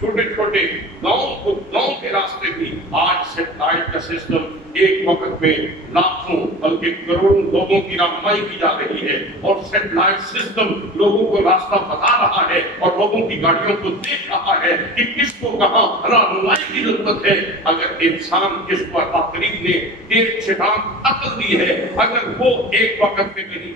چھوٹے چھوٹے گاؤں کے راستے بھی آج سیٹلائٹ کا سسٹم ایک وقت میں لاکھوں بلکہ کروڑوں لوگوں کی رہنمائی کی جا رہی ہے، اور سیٹلائٹ سسٹم لوگوں کو راستہ بتا رہا ہے اور لوگوں کی گاڑیوں کو دیکھ رہا ہے کہ کس کو کہاں رہنمائی کی ضرورت ہے۔ اگر انسان جس کو اللہ کریم نے ایک شیطان عقل دی ہے، اگر وہ ایک وقت میں کہیں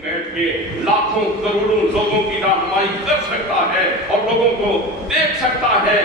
بیٹھ کے لاکھوں کروڑوں لوگوں کی رہنمائی کر سکتا ہے اور لوگوں کو دیکھ سکتا ہے،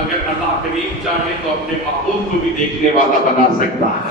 اگر اللہ کریم چاہے تو اپنے محبوب کو بھی دیکھنے والا بنا سکتا ہے۔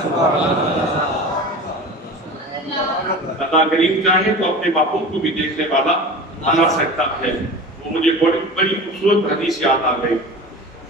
اللہ کریم چاہے تو اپنے محبوب کو بھی دیکھنے والا بنا سکتا ہے۔ وہ مجھے بڑی خوبصورت حدیث یاد آ گئی۔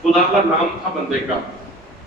خدا کا نام تھا بندے کا،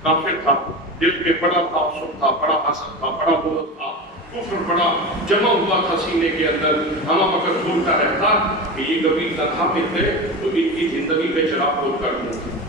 کافر تھا، دل میں بڑا تعصب تھا، بڑا حسد تھا، بڑا بغض تھا، کفر بڑا جمع ہوا تھا سینے کے اندر. ہمہ وقت بولتا رہتا کہ یہ کبھی تنہا میں تھے تو ان کی زندگی میں چراغ کھول کر دوں.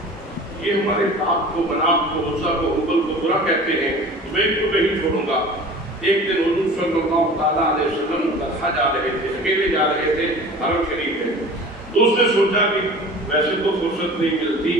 یہ ہمارے تاق کو، مناف کو، عزا کو، حبل کو برا کہتے ہیں، میں ان کو نہیں چھوڑوں گا. ایک دن حضور صلی اللہ تعالیٰ علیہ وسلم تنہا جا رہے تھے، اکیلے جا رہے تھے حرم شریف میں. تو اس نے سوچا کہ ویسے تو فرصت نہیں ملتی،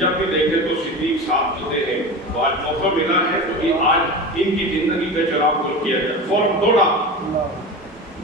جب بھی دیکھے تو صدیق صاحب ہوتے ہیں، تو آج موقع ملا ہے تو یہ آج ان کی زندگی کا چراغ کھول کیا جائے. فوراً دوڑا،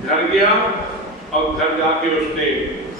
گھر گیا اور گھر جا کے اس نے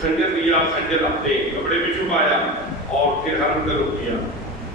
خنجر لیا، خنجر اپنے کپڑے میں چھپایا اور پھر حرم کا رخ کیا.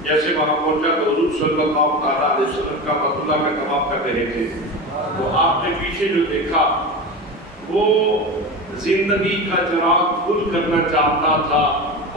جیسے وہاں پہنچا تو حضور صلی اللہ تعالیٰ علیہ وسلم کا بیت اللہ کا طواف کر رہے تھے. تو آپ نے پیچھے جو دیکھا وہ زندگی کا چراغ کھل کرنا چاہتا تھا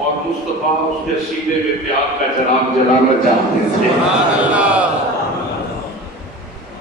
اور مصطفیٰ اس کے سینے میں پیار کا چراغ جلانا چاہتے تھے.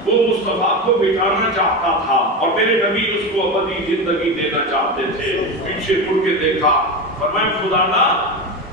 وہ مصطفیٰ کو بٹھانا چاہتا تھا اور میرے نبی اس کو ابدی زندگی دینا چاہتے تھے. پیچھے مڑ کے دیکھا، فرمایا خدا نہ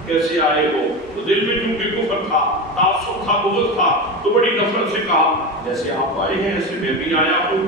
کیسے آئے ہو؟ تو دل میں چونکہ کفر تھا، تعصب تھا، بغض تھا، تو بڑی نفرت سے کہا جیسے آپ آئے ہیں ایسے میں بھی آیا ہوں،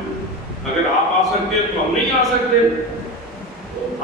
اگر آپ آ سکتے تو ہم نہیں آ سکتے.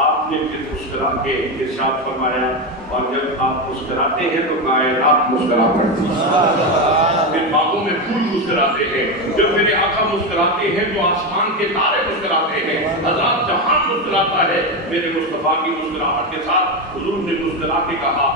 آپ نے پھر مسکرا کے ارشاد فرمایا اور جب آپ مسکراتے ہیں تو کائنات مسکرا پڑتی ہے، پھر باغوں میں پھول مسکراتے ہیں، جب میرے آقا مسکراتے ہیں تو آسمان کے تارے مسکراتے ہیں، حضرات جہاں مسکراتا ہے. میرے مصطفیٰ کی مسکراہٹ کے ساتھ حضور نے مسکرا کے کہا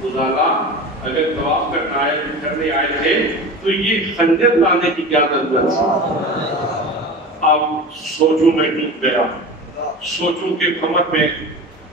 خدا اگر طواف کرنے آئے تھے تو یہ خنجر لانے کی کیا ضرورت تھی؟ اب سوچوں میں ڈوب گیا، سوچوں کے کمر میں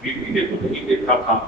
بیوی نے تو نہیں دیکھا تھا،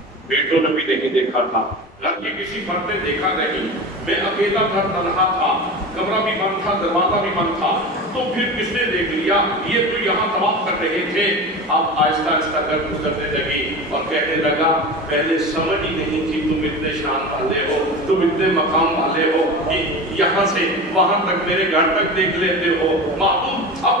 بیٹوں نے بھی نہیں دیکھا تھا، گھر کے کسی فرد نے دیکھا نہیں، میں اکیلا گھر تنہا تھا، کمرہ بھی بند تھا، دروازہ بھی بند تھا. تو پھر کس نے دیکھ لیا؟ یہ تو یہاں طواف کر رہے تھے. اب آہستہ آہستہ گردش کرنے لگی اور کہنے لگا پہلے سمجھ ہی نہیں تھی تم اتنے شان والے ہو، تم اتنے مقام والے ہو کہ یہاں سے وہاں تک میرے گھر تک دیکھ لیتے ہو. محبوب اب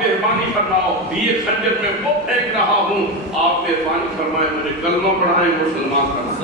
مہربانی فرماؤ، یہ خنجر میں وہ پھینک رہا ہوں، آپ مہربانی فرمائے مجھے کلمہ پڑھائیں، مسلمان کرنا.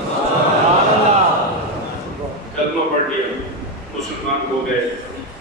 کلمہ پڑھ لیا، مسلمان ہو گئے.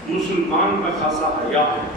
مسلمان کا خاصا حیا ہے،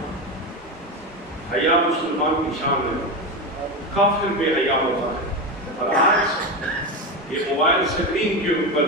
حیا مسلمان کی شان ہے. کافر بے حیا ہوتا ہے. اور آج یہ موبائل سکرین کے اوپر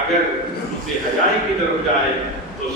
اگر بے حیائی کی طرف جائے تو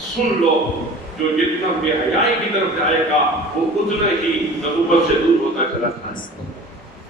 سن لو، جو جتنا بے حیائی کی طرف جائے گا وہ اتنا ہی نبوت سے دور ہوتا چلا جائے گا.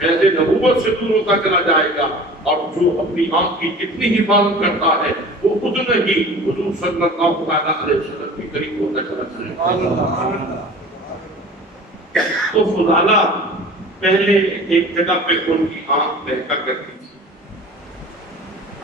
ایسے نبوت سے دور ہوتا چلا جائے گا اور جو اپنی آنکھ کی جتنی حفاظت کرتا ہے وہ اتنا ہی حضور صلی اللہ علیہ وسلم کے قریب ہوتا چلا جائے گا. تو خدا پہلے ایک جگہ پہ ان کی آنکھ بہکا کرتی تھی.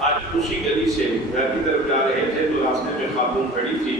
آج اسی گلی سے گھر کی طرف جا رہے تھے تو راستے میں خاتون کھڑی تھی.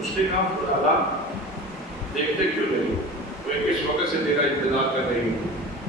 اس نے کہا خدا دیکھتے کیوں نہیں؟ میں کس وقت سے تیرا انتظار کر رہی ہوں.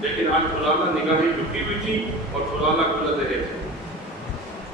لیکن آج خدا نگاہیں جھکی ہوئی تھی اور خدا گزر رہے تھے.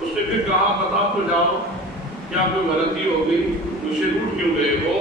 اس نے پھر کہا بتا تو جاؤ کیا کوئی غلطی ہو گئی؟ مجھے روٹ کیوں گئے ہو؟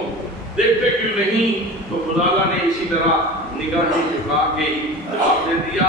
دیکھتے کیوں نہیں؟ تو خدا نے اسی طرح نگاہیں جھکا کے جواب دے دیا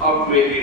اب میری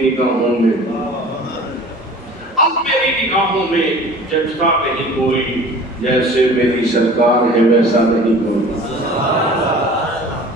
نگاہوں میں جچتا نہیں کوئی، جیسے میری سرکار ہے ویسا نہیں کوئی،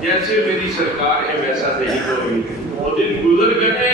جیسے میری سرکار ہے ویسا نہیں کوئی. وہ دن گزر گئے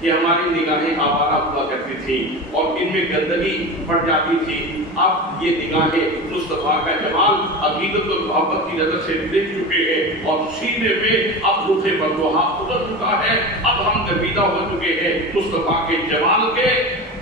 کہ ہماری نگاہیں آوارہ ہوا کرتی تھی اور ان میں گندگی پڑ جاتی تھی. اب یہ نگاہیں مصطفیٰ کا جمال عقیدت اور محبت کی نظر سے دیکھ چکے ہیں اور سینے میں اب روح بردوہا اتر چکا ہے. اب ہم گرویدہ ہو چکے ہیں مصطفیٰ کے جمال کے.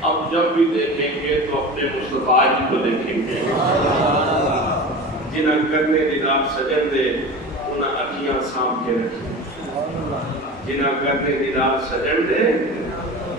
اب جب بھی دیکھیں گے تو اپنے مصطفیٰ ہی کو دیکھیں گے. جنہیں کرنے دیدار سجن دے انہیں اکھیاں سانپ کے رکھیں، جنہیں کرنے دیدار سجن دے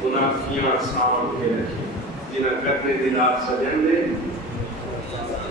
انہیں اکھیاں سانپ کے رکھیں، جنہیں کرنے دیدار سجن دے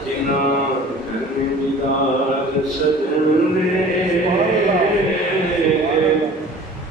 جنہیں کرنے دیدار سجن دے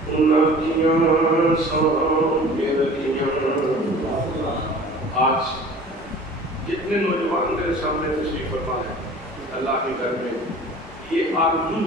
انہیں اکھیاں سانپ کے رکھیں. آج جتنے نوجوان میرے سامنے تشریف فرما ہے اللہ کے گھر میں یہ آرزو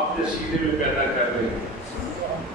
اپنے سینے میں پیدا کر رہے ہیں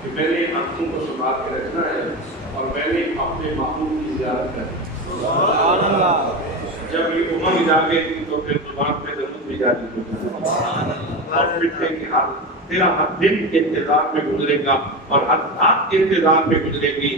کہ میں نے آنکھوں کو سنبھال کے رکھنا ہے اور میں نے اپنے محبوب کی زیارت کرنی ہے. جب یہ عمر جاگے گی تو پھر زبان پہ ضرور بھی جاری ہو جائے اور پھر کہ تیرا ہر دن انتظار میں گزرے گا اور ہر رات انتظار میں گزرے گی.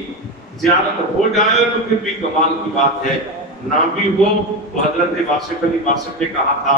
زیارت ہو جائے تو پھر بھی کمال کی بات ہے، نہ بھی ہو تو حضرت واصف علی واصف نے کہا تھا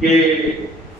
کہ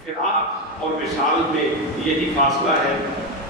فراق اور وصال میں یہی فاصلہ ہے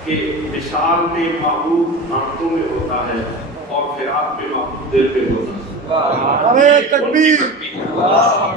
کہ وصال میں محبوب آنکھوں میں ہوتا ہے اور فراق میں محبوب دل میں ہوتا ہے. نعرہ تکبیر،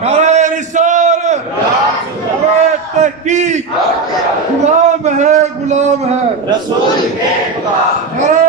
نعرہ رسالت، نعرہ تحقیق، غلام ہے غلام ہے رسول کے غلام، نعرہ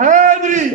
حیدری.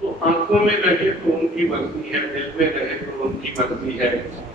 تو آنکھوں میں رہے تو ان کی مرضی ہے، دل میں رہے تو ان کی مرضی ہے.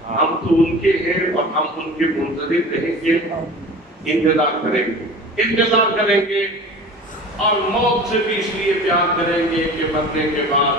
ہم تو ان کے ہیں اور ہم ان کے منتظر رہیں گے، انتظار کریں گے، انتظار کریں گے اور موت سے بھی اس لیے پیار کریں گے کہ مرنے کے بعد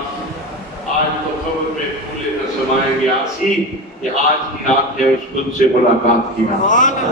آج تو قبر میں پھولے نہ سمائیں گے آسی کہ آج کی رات ہے اس خود سے ملاقات کی رات.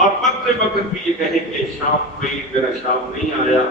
اور مرتے وقت بھی یہ کہیں کہ شام کوئی میرا شام نہیں آیا،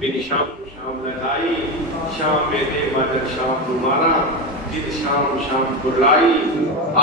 میری شام کو شام لگائی، شام میں دے مدر شام تمہارا جن شام شام کو لائی،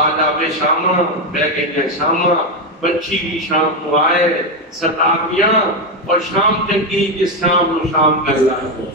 آجا بے شامہ بہ گئی شامہ بچی بھی شام کو آئے ستاویاں اور شام جنگی جس شام و شام کر لائے،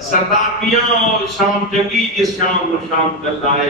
ستاویاں اور شام جنگی جس شام و شام کر لائے.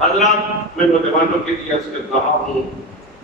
حضرات میں نوجوانوں کے لیے عرض کر رہا ہوں،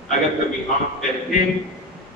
اگر کبھی آنکھ کہتے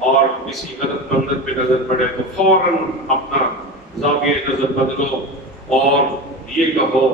اور کسی غلط منظر پہ نظر پڑے تو فوراً اپنا زاویہ نظر بدلو اور یہ کہو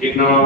جنا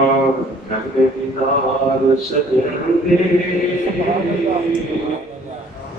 گھر میں دیدار سجن دے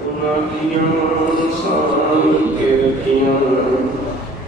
انہیاں سان کے رکھیاں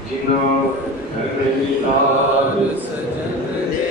جنا گھر میں دیدار سجن دے.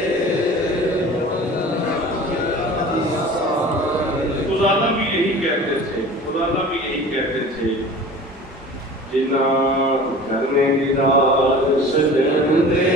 خدادہ بھی یہی کہتے تھے، خدادہ بھی یہی کہتے تھے جنا گھر میں دیدار سجن دے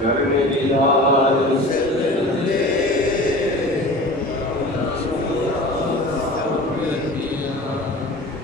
گھر میں دیدار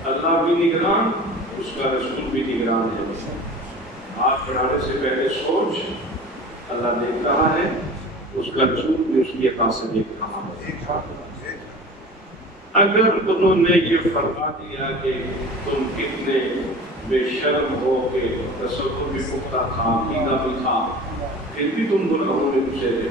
اللہ بھی نگران، اس کا رسول بھی نگران ہے. ہاتھ بڑھانے سے پہلے سوچ، اللہ دیکھ رہا ہے، اس کا رسول بھی اس کی عطا سے دیکھ رہا ہے. اگر انہوں نے یہ فرما دیا کہ تم کتنے بے شرم ہو کہ تصور بھی پختہ تھا، عقیدہ بھی تھا، پھر بھی تم گناہوں میں گھسے تھے،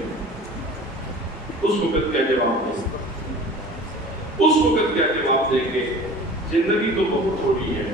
اس وقت کیا جواب دیں گے؟ اس وقت کیا جواب دیں گے؟ زندگی تو بہت تھوڑی ہے،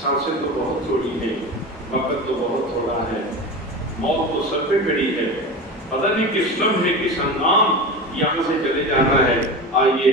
سانسیں تو بہت تھوڑی ہیں، وقت تو بہت تھوڑا ہے، موت تو سر پہ کھڑی ہے، پتہ نہیں کس لمحے کس ہنگام یہاں سے چلے جانا ہے. آئیے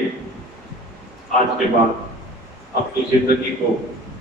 آج کے بعد اپنی زندگی کو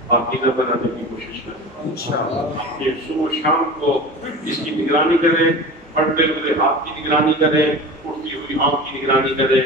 پاکیزہ بنانے کی کوشش کریں. اپنے صبح شام کو اس کی نگرانی کریں، بڑھتے ہوئے ہاتھ کی نگرانی کریں، اٹھتی ہوئی آنکھ کی نگرانی کریں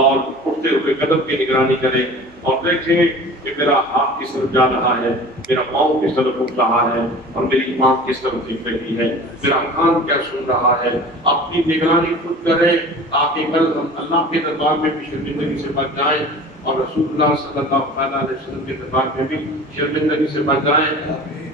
اور اٹھتے ہوئے قدم کی نگرانی کریں اور دیکھیں کہ میرا ہاتھ کس طرف جا رہا ہے، میرا پاؤں کس طرف اٹھ رہا ہے اور میری آنکھ کس طرف دیکھ رہی ہے، میرا کان کیا سن رہا ہے. اپنی نگرانی خود کریں تاکہ کل ہم اللہ کے دربار میں بھی شرمندگی سے بچ جائیں اور رسول اللہ صلی اللہ علیہ وسلم کے دربار میں بھی شرمندگی سے بچ جائیں.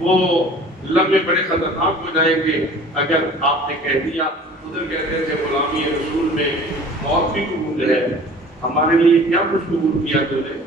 وہ لمحے بڑے خطرناک ہو جائیں گے اگر آپ نے کہہ دیا. ادھر کہتے تھے غلامی رسول میں موت بھی قبول ہے، ہمارے لیے کیا کچھ قبول کیا تو نے؟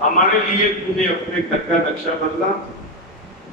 ہمارے لیے تو نے اپنے گھر کا نقشہ بدلا،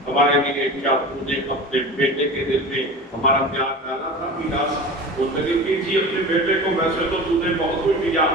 ہمارے لیے کیا تو نے اپنے بیٹے کے دل میں ہمارا پیار ڈالا تھا میراث وہ لگے کہ جی اپنے بیٹے کو ویسے تو تو نے بہت کچھ دیا،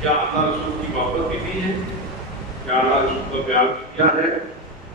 کیا اللہ رسول کی محبت بھی دی ہے؟ کیا اللہ رسول کا پیار کیا ہے؟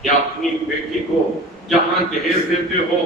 کیا اپنی بیٹی کو جہاں جہیز دیتے ہو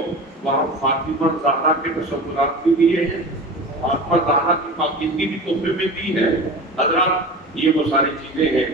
وہاں فاطمہ زہرا کے تصورات بھی دیے ہیں، فاطمہ زہرا کی پاکیزگی بھی تحفے میں دی ہے؟ حضرات یہ وہ ساری چیزیں ہیں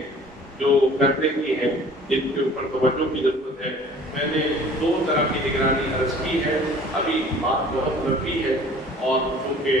جو کرنے کی ہیں جن کے اوپر توجہ کی ضرورت ہے. میں نے دو طرح کی نگرانی عرض کی ہے، ابھی بات بہت لمبی ہے اور چونکہ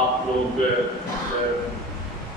آپ لوگ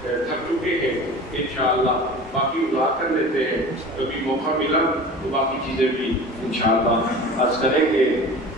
تھک چکے ہیں، انشاءاللہ باقی ادا کر لیتے ہیں، کبھی موقع ملا تو باقی چیزیں بھی انشاءاللہ عرض کریں گے.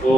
تو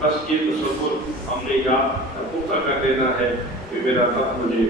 بس یہ تصور ہم نے یاد پختہ کر دینا ہے کہ میرا رب مجھے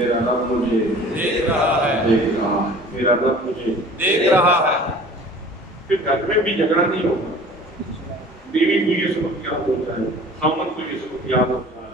میرا رب مجھے دیکھ رہا ہے، دیکھ رہا ہے، میرا رب مجھے دیکھ رہا ہے۔ پھر گھر میں بھی جھگڑا نہیں ہوگا، بیوی کو یہ سبق یاد ہوتا ہے، خاوند کو یہ سبق یاد ہوتا ہے،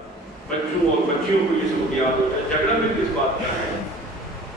بچوں اور بچیوں کو یہ سبق یاد ہوتا ہے۔ جھگڑا بھی کس بات کا ہے؟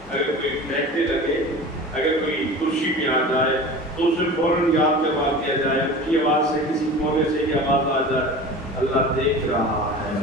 اگر کوئی بہکنے لگے، اگر کوئی کرسی میں آ جائے تو اسے فوراً یاد کروا دیا جائے، اس کی آواز سے کسی کونے سے یہ آواز آ جائے، اللہ دیکھ رہا ہے،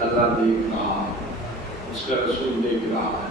اللہ دیکھ رہا ہے، اس کا رسول دیکھ رہا ہے۔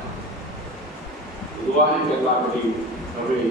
دعا ہے کہ اللہ کریم ہمیں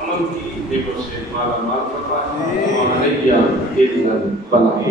امن کی نعمتوں سے مالا مال فرمائے اور ہمیں دل فلاح